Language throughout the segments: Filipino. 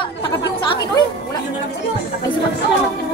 Naka-view sa akin, uy. Wala yun na lang sa'yo. May sulat sa akin.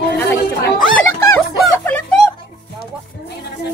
Naka-YouTube lang. Ah, lakas! Palakot!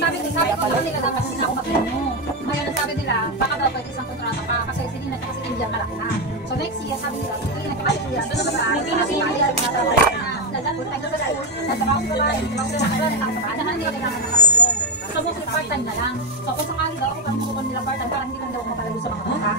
Sabi nila dapat sila ako mag-ano. Ngayon ang sabi nila, baka daw pwede isang kontrata pa kasi sinin na kasi India malaki na. So next year, sabi nila, hindi na kapalit ko yan. Doon na ba? Hindi na siya. So mostly part-time na lang. So kung sakali daw ako pag-mukon nila part-time, parang hindi lang daw ako mapalago sa mga bata.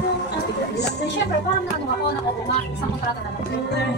Siyempre, parang naano ako, oo nga, isang kontrata na lang.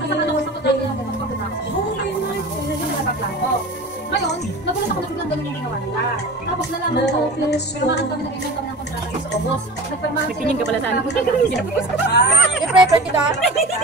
Kasi ano ko isang kontrata na ganun pagkatapos sa ko. Ngayon, nagulat ako na biglang ganun yung ginawa nila. Tapos nalaman ko, pirmahan kami, nag-email kami ng kontrata sa August. Nagpirmahan ka pala sana. I-prefer kita.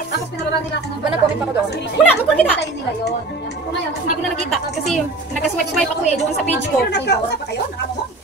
Tapos pinababa nila ako ng nag-comment ako doon. Wala, magpagkita. Nila yun. Hindi ko na nakita kasi nag-swipe ako doon sa page ko. Nagkausap pa kayo?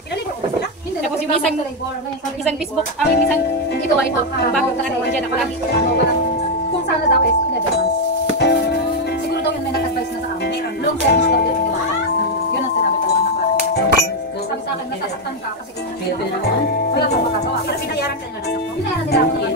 Pinalibor ko ba sila? Tapos yung isang Facebook, isang ito ay ito. Bago ka na dyan ako lagi. Kung sana daw is 11 months. Siguro daw yun may nag-advise na sa amin. Long service daw yun. Yun ang sinabi talaga na parang. Sabi sa akin, nasasaktan ka kasi wala kang makagawa. Pero pinayaran ka nila na sakto? Pinayaran nila ako naman.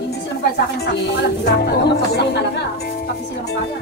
Hindi sila magbayad sa akin ng sakto. Alam nila ako talaga. Magpabulak talaga. Pag di sila magbayad.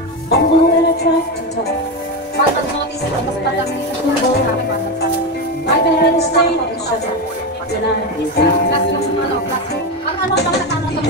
Mahal pag notice, mas pag-termination ko na sa akin. Mahal pag notice na ako. Plus yung ano, plus yung ano lang nakaano sa mga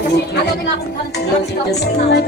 kasi ayaw nila akong talent sa mga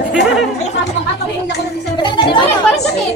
sabi kong ato kung ako ng December parang sakit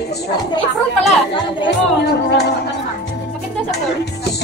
April pala sakit na sa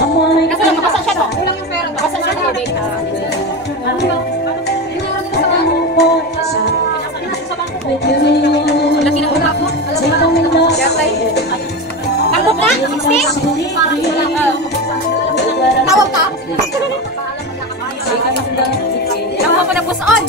phone kasi nakapasa siya no kulang yung pera nakapasa siya no laki na utak mo alam mo na 60 tawag ka alam mo pa na puson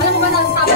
alam mo ba na sabi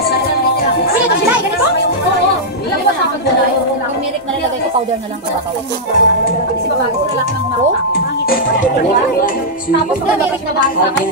pwede ito sila ganito? Oo alam mo ba sabi ko na turmeric na nilagay ko powder na lang kasi babago sila lang ng mako tapos turmeric na bago sa akin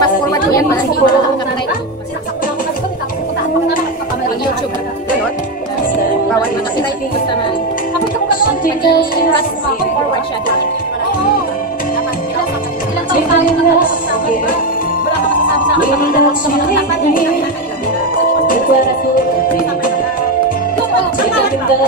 pas forward ko yan para hindi mo lang kapatay sinaksak ko lang kami ko nitapuntahan ko na kamera ng YouTube bawal mo kasi tayo basta na kapag ako gano'n mag-i-pass pa ako forward siya oo ilang taon tayo na masasabi ba wala ka masasabi sa akin kapag ako sa mga dapat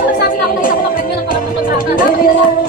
nagsabi na ako na isa ko mag-review ng pagkakontrata dapat nila ako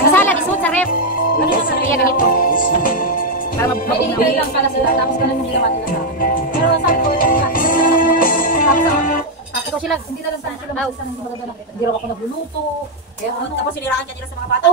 masala isuot sa ref ano yung sabihan ganito para mabibigay lang pala sila tapos ganun yung ginawa nila sa akin pero sabi ko ikaw sila hindi na lang sila hindi rin ako nagluluto tapos siniraan ka nila sa mga bata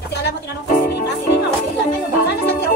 kasi alam mo tinanong ko si Rina sana sa tiro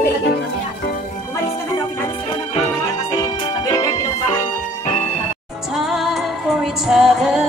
umalis ka na daw pinalis ka ng mga bata kasi nag-repair pinang-bahay time for each other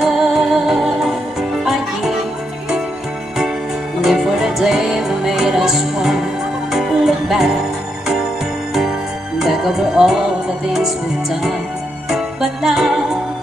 I give live for the day that made us one. Look back over all the things we've done. But now,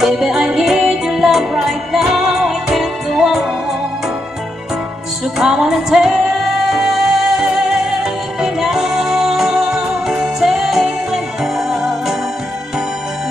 baby, I need your love right now. I can't go on. So come on and take me now. Take my love.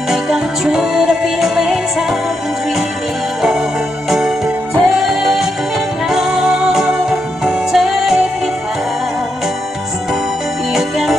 Make them true the feelings I've been dreaming of.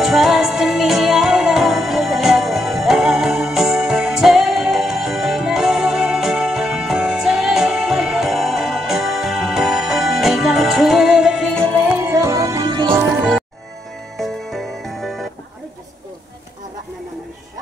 Trust in me, our love will never last. Take me now, take my love. Make them true the feelings of me. Ara na naman siya.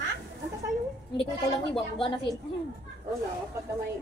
Ha? Ang kasayo? hindi ko ikaw lang yung buwan na sin oh no, pagkamay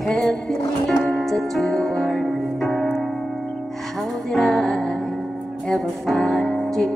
Can't believe that you are real. How did I ever find you?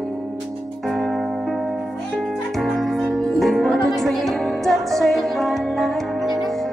You were the dream that saved my life.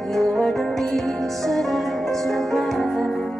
You were the reason I survived.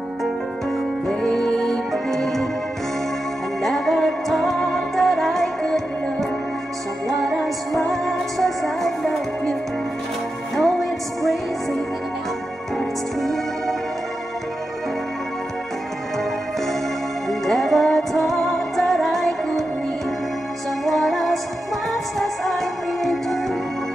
Baby, I never thought that I could love someone as much as I love you. Knowing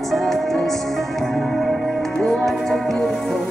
let's have this moment. You are too beautiful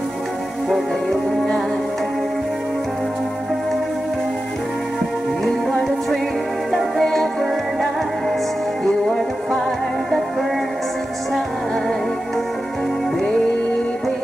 for the human eye. You are the tree that never dies. You are the fire that burns inside. Baby,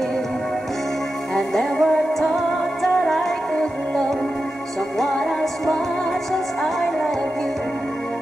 I never thought that I could love someone as much as I love you.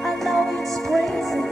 I know it's crazy,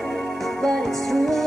but it's true.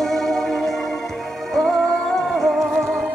Oh,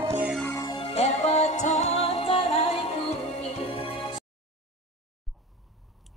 never thought that I could be.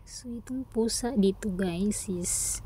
So itong pusa dito guys is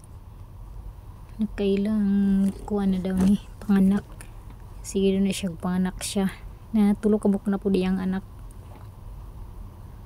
nagkailang kuha na daw ni panganak. Sige na siya panganak siya. Na tulog kabuk na po diyang anak.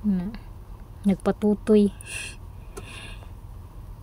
Na nagpatutoy.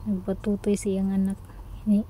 Nagpatutoy siyang anak. Ni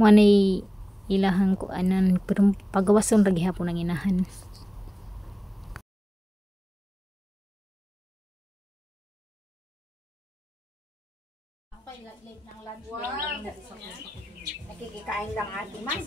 manay ilahang ko anan pero pagawason ra gihapon ang inahan. Nakikikain lang ate man.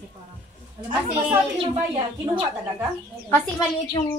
Kasi, Kinuha talaga? kasi maliit yung...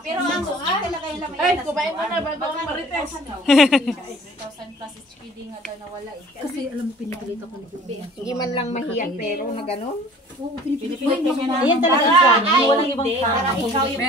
Pero ang talaga yung lamay. Ay, kumain mo na bago ang marites. 1,000 plus is feeding nga daw nawala eh. Kasi alam mo, pinipilit ako ni Jubi. Hindi man lang mahiyan pero na ganun. Oo, pinipilit ko niya na. Ayan talaga Para- siya. ay, Walang hindi. ibang Para tao. ikaw yung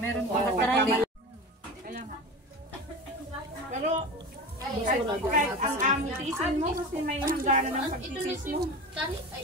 Meron pa. Pero kahit ang amitisin mo kasi may hangganan ng pagtitis mo.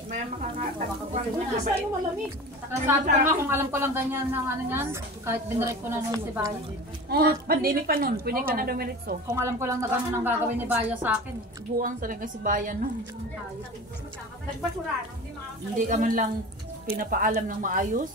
May makakatakuan mo na malamig. Sabi ko nga kung alam ko lang ganyan ng ano yan, kahit binirect ko na nun si Bayo. Oh, pandemic pa nun. Pwede ka na dumiritso. Kung alam ko lang na gano'n ang gagawin ni Bayo sa akin. Buwang talaga si Bayan nun. Nagbasura. Hindi ka man lang pinapaalam ng maayos.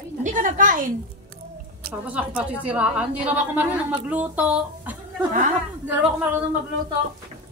Hindi ka nagkain. Tapos ako patisiraan, hindi naman ako marunong magluto. Ha? Hindi naman ako marunong magluto.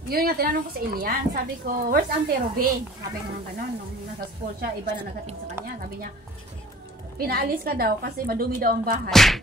Yun nga, tinanong ko sa Ilian. Sabi ko, where's Auntie Ruby? Sabi ko ng gano'n, nung nasa school siya, iba na naghatid sa kanya. Sabi niya, pinaalis ka daw kasi madumi daw ang bahay.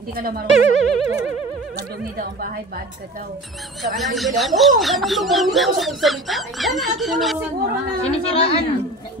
Hindi ka daw marunong magluto. Madumi daw ang bahay, bad ka daw. Sabi niya, oo, ganun yung marunong ako sa magsalita. Ganun natin naman siguro na. Sinisiraan.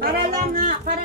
Para lang nga, para